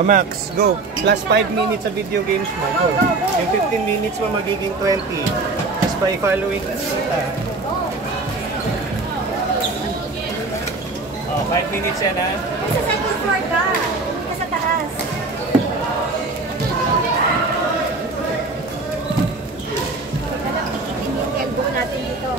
Max, go. Plus 5 minutes sa video games mo. Go. Yung 15 minutes mo magiging 20. Just by following us. Oh, 5 minutes yan ha. Sa second floor ka. Hindi ka sa taas. Yung elbow natin dito.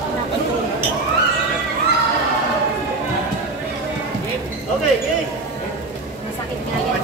Okay, okay. Masakit nga yan.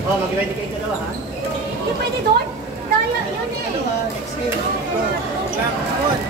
Oh, mag-ready kayo dalawa ha? Hindi pwede doon. Daya yun eh. Exhale. Go. Clock. Good.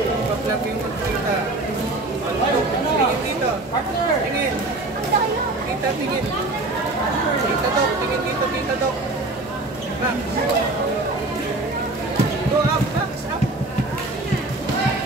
Pa-clock yung magkita. Tingin dito. Tingin. Ang daya. Tita, tingin. Tita Dok. Tingin dito, Tita Dok. Max. Go up, Max. Up.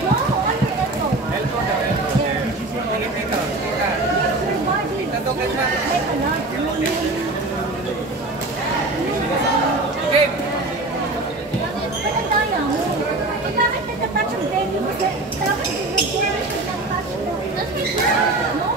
Wow, ano yung elbow? Elbow daw, elbow. Tingin dito. Tita. Tita Dok and Max. Okay. Ba't ang daya mo? Eh bakit nagtatouch yung belly mo? Dapat yung nagtatouch mo. No.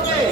Okay.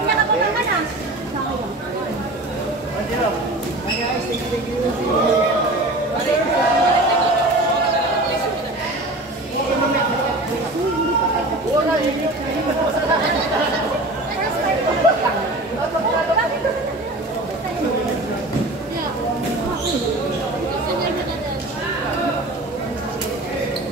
Nakapamang ka na.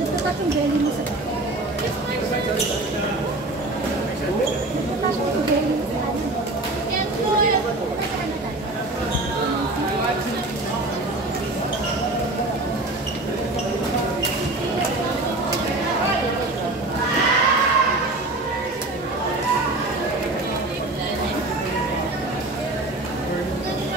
Nagtatouch yung belly mo sa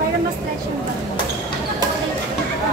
para ma-stretch yung back mo. Straight ka.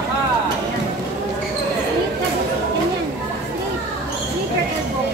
Ganyan. Straight. Straight your elbow.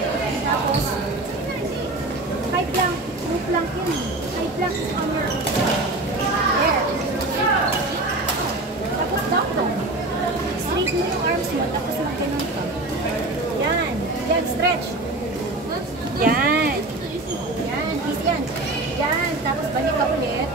Tapos, high plank. Low plank yun. High plank is on your there. Tapos, down. Straight mo yung arms mo. Tapos, mag-ganon ka. Yan. Yan. Stretch. Yan. Yan. Easy yan. Yan. Tapos, balik ka ulit.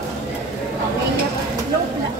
Okay, low plank,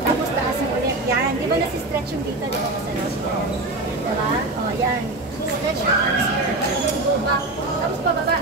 tapos taasin ulit. Yan, di ba nasi-stretch yung dito, di ba masalaw siya? Diba? O, yan. Stretch your arms here. And then go back. Tapos pababa.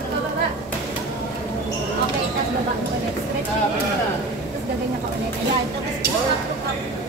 Okay, tapos baba mo ulit. Stretch it. Tapos gaganyan ka ulit. Ayan, tapos up.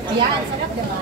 Ayan, sarap, diba?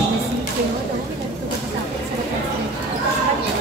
Nasipin mo, daw, pinagtugod mo sa akin. Sarap na stretch. Tapos balik.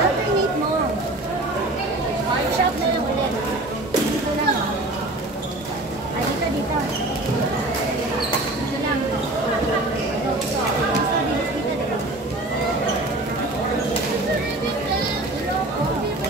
Alternate mo. Shop na lang ulit. Dito lang. Ay, dito. Dito lang.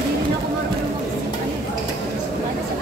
Hindi rin ako marunong mag-isip. Ano sa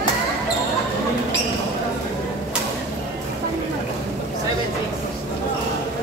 7-6.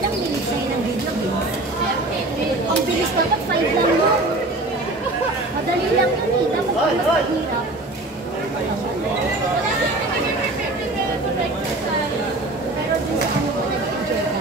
ilang minutes sa'yo ng video games? Ang bilis dapat 5 lang mo. Madali lang yun eh. Dapat mas mahirap. Pero dun sa ano ko nag-enjoy ka.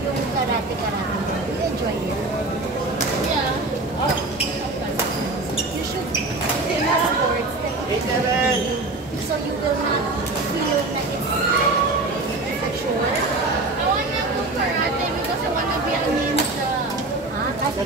Yung karate. Enjoy it. Yeah.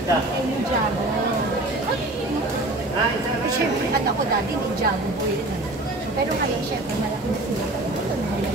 Ay, yung Jabo. Siyempre, at ako dati, may Jabo po yun. Pero ngayon, siyempre, malaki na sila. Ito na lang.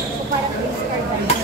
So, parang discard ba yun?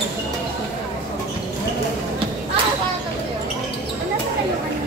Ano sa kayo natin?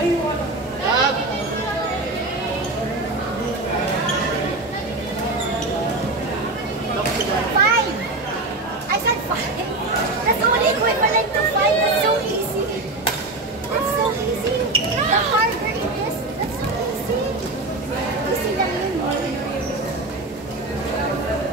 Ayun. Five! I said five. That's only equivalent to five. That's so easy. That's so easy. The harder it is, that's so easy. Easy lang yun, no?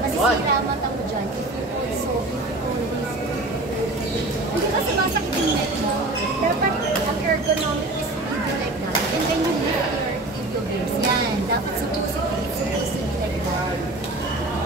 Masisira mata mo dyan if you also, if you always... Hindi kasi masakit yung neck mo. Dapat ang ergonomic is maybe like that. And then you lift your tibials. Yan. Dapat supposed to be like that.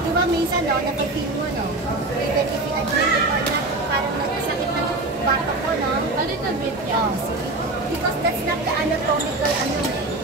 Diba minsan, no, napag-feel mo, no? Even if you admit it or not, parang nagkasakit na bato ko, no? A little bit, yeah. Oh, see? Because that's not the anatomical,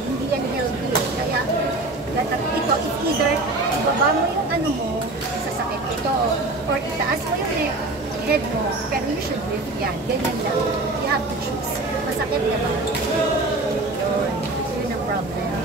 hindi yan healthy. Kaya, ito, it's either ibaba mo yung mo, sasakit ito, or itaas mo yung head mo, pero you should lift yan. Ganyan lang. You have to choose. Masakit na ba? Yun ang problem.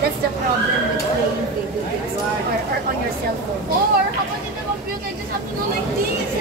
That's the problem with playing video games or on your cell phone. Or, kapag in the computer, I just have to go like this.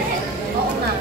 Oo nga.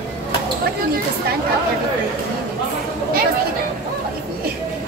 But you need to stand up every 30 minutes. Because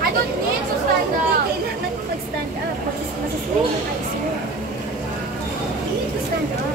I don't need to stand up. Hindi kailangan mo mag-stand up. Masastain yung eyes mo. You need to stand up.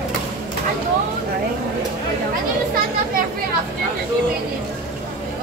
I don't. I need to stand up every after 30 minutes.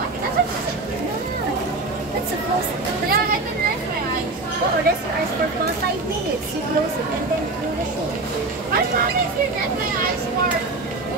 What? That's supposed to. Yeah, and then rest my eyes. Oh, rest your eyes for 5 minutes. You close it and then do the thing. I promise you rest my eyes for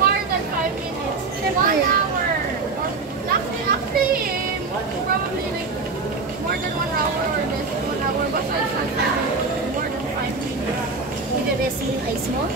more than 5 minutes. 1 hour. Actually, probably like more than 1 hour or less than 1 hour. But I stand more than 5 minutes. I-rest mo yung eyes mo?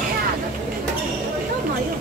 Yeah, that's Tama yun.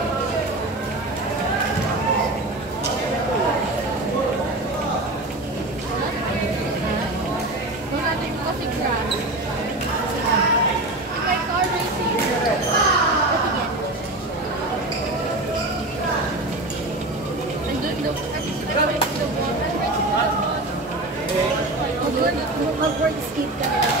Mag-word escape ka na lang.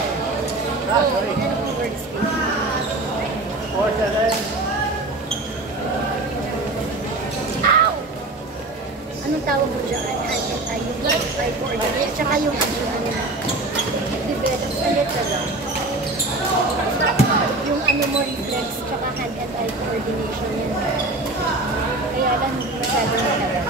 Ano mo word escape? Ow! Anong tawag mo dyan? Yung eye coordinate, tsaka yung develop ulit ka lang. Yung mo reflex, tsaka hand and eye coordination yan. Kaya lang hindi masyado talaga.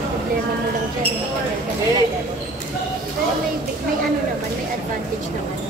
Problema mo lang dyan, matagal ka nalalaro. Pero may ano naman, may advantage naman.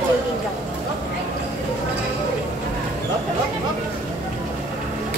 Jogging lang.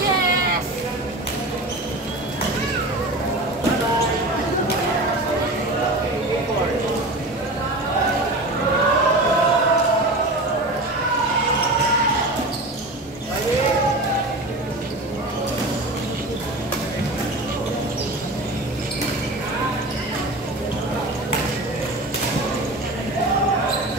Yes!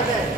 Bebe.